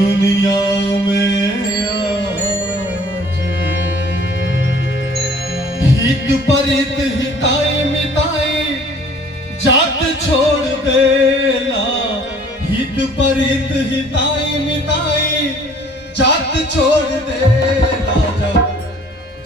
दुनिया में आज हित परित हिताई मिताई जात छोड़ देला। हित परित हिताई मिताई जात छोड़ देला।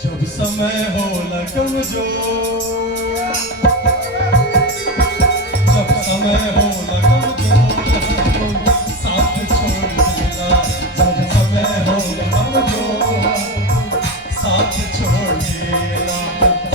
जब समय होला कमजोर, जब समय होला कमजोर साथ छोड़ देला। जब समय होला कमजोर साथ छोड़ देला।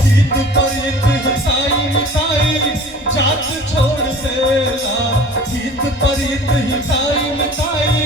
हित परित हिताई मिताई जात छोड़ देला। हित परित हिताई मिताई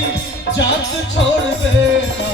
जात छोड़ देला।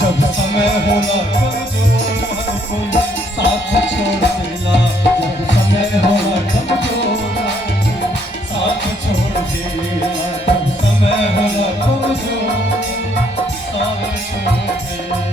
जब समय होला कमजोर हर कोई साथ छोड़ देला। जब समय होला कमजोर साथ छोड़ देला। जब समय होला कमजोर साथ छोड़ देला।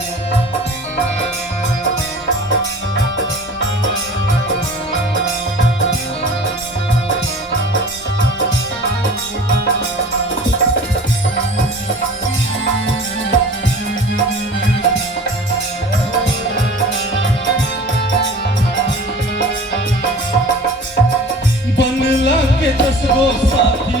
बनला के 10 गो साथी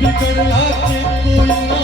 बिगड़ला के कोई ना।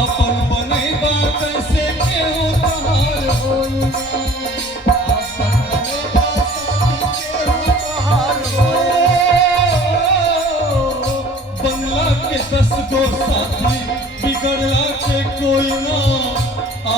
आपन बनेबा कैसे केहू तहार होई। आपन बनेबा साथी केहू तहार होई। बनला के 10 गो साथी बिगड़ला के कोई ना।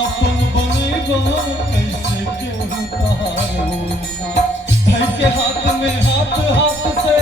आपन बनेबा कैसे केहू तहार होई। धर के हाथ में हाथ हाथ से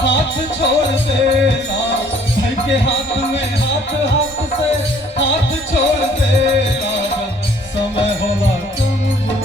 हाथ छोड़ देला। धर के हाथ में हाथ हाथ से हाथ छोड़ देला। समय होला कमजोर,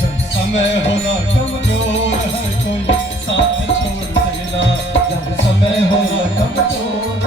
जब समय होला कमजोर हर कोई साथ छोड़ देला। जब समय होला कमजोर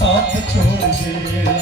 साथ छोड़ देला।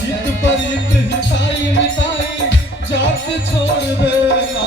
हित परित हिताई मिताई जात छोड़ देला।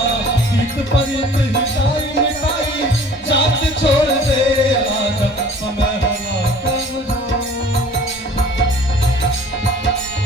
हित परित हिताई मिताई जात छोड़ देला। जब समय होला कमजोर,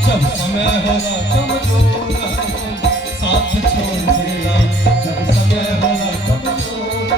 जब समय होला कमजोर साथ छोड़ देला। जब समय होला कमजोर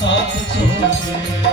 साथ छोड़ देला।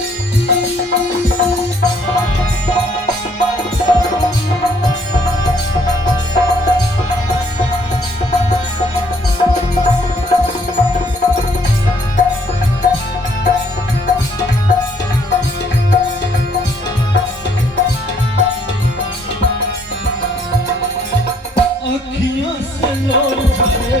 अखियां से लोर झरे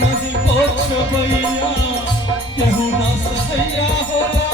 नदी पोछ भैया। केहू ना सहैया होला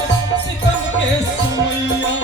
सितम के समैया।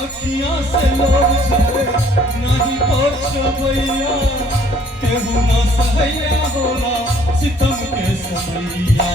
अखियां से लोर झरे नदी पोछ भैया। केहू ना सहैया होला सितम के समैया।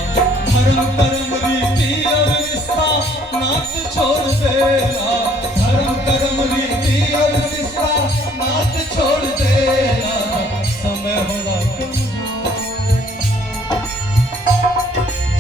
धर्म कर्म रीति और रिश्ता नात छोड़ देला। धर्म कर्म रीति और रिश्ता नात छोड़ देला। समय होला कमजोर,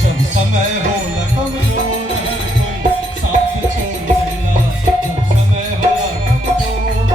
जब समय होला कमजोर हर कोई साथ छोड़ देला। जब समय होला कमजोर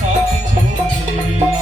साथ छोड़ देला।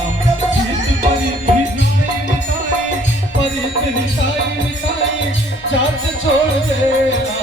हित परित हिताई मिताई परित हिताई मिताई जात छोड़ देला।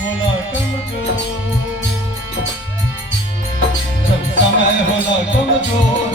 होला कमजोर, जब समय होला कमजोर